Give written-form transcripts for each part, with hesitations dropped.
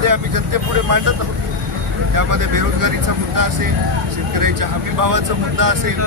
मुद्दे आम्ही जनतेपुढे मांडत आहोत। त्यामध्ये बेरोजगारीचा मुद्दा असेल, शेतकऱ्याच्या हमीभावाचा मुद्दा असेल,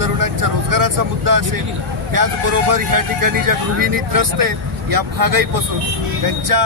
तरुणांच्या रोजगाराचा मुद्दा असेल, त्याचबरोबर ह्या ठिकाणी ज्या गृहिणी त्रस्त आहेत या महागाईपासून, त्यांच्या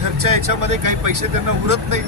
घरच्या याच्यामध्ये काही पैसे त्यांना उरत नाही,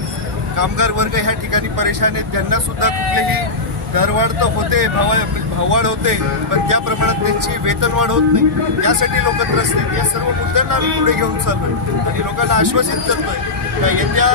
कामगार वर्ग ह्या ठिकाणी परेशान आहेत, त्यांनासुद्धा कुठलेही दरवाढ तर होते, भाववाढ होते, पण त्या प्रमाणात त्यांची वेतनवाढ होत नाही, यासाठी लोक त्रस्त आहेत। या सर्व मुद्द्यांना आम्ही पुढे घेऊन चाललोय आणि लोकांना आश्वासित करतोय का येत्या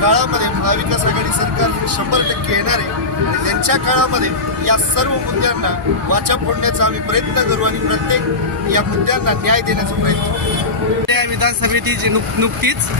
काळामध्ये महाविकास आघाडी सरकार 100% येणार आहे आणि त्यांच्या काळामध्ये या सर्व मुद्द्यांना वाचा फोडण्याचा आम्ही प्रयत्न करू आणि प्रत्येक या मुद्द्यांना न्याय देण्याचा प्रयत्न करू। विधानसभेची नुकतीच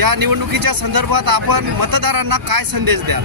या निवडणुकीच्या संदर्भात आपण मतदारांना काय संदेश द्याल?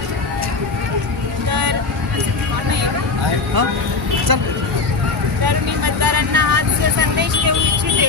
तर मी मतदारांना हाच संदेश देऊ इच्छिते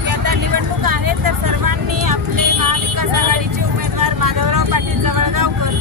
की आता निवडणूक आहे तर सर्वांनी आपले महाविकास आघाडीचे उमेदवार माधवराव पाटील जवळगावकर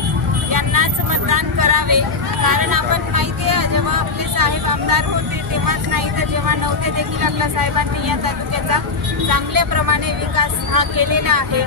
यांनाच मतदान करावे। कारण आपण माहिती आहे जेव्हा आपले साहेब आमदार होते तेव्हाच नाही तर जेव्हा नव्हते देखील आपल्या साहेबांनी या तालुक्याचा चांगल्या प्रमाणे विकास हा केलेला आहे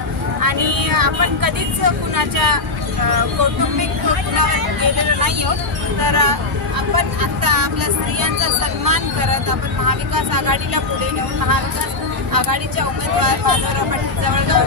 आणि आपण कधीच कुणाच्या कौटुंबिक कुणावर गेलेलो नाही आहोत। तर आपण आता आपल्या स्त्रियांचा सन्मान करत आपण महाविकास आघाडीला पुढे नेऊन महाविकास आघाडीच्या उमेदवार माधवराव पाटील जवळगाव।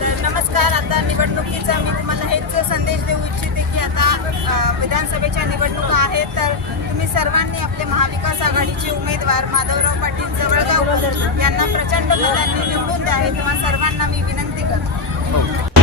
तर नमस्कार, आता निवडणुकीचा मी तुम्हाला हेच संदेश देऊ इच्छिते की आता विधानसभेच्या निवडणुका आहेत तर तुम्ही सर्वांनी आपले महाविकास आघाडीचे उमेदवार माधवराव पाटील जवळगाव यांना प्रचंड मतांनी निवडून द्यावे, तेव्हा सर्वांना मी विनंती करतो।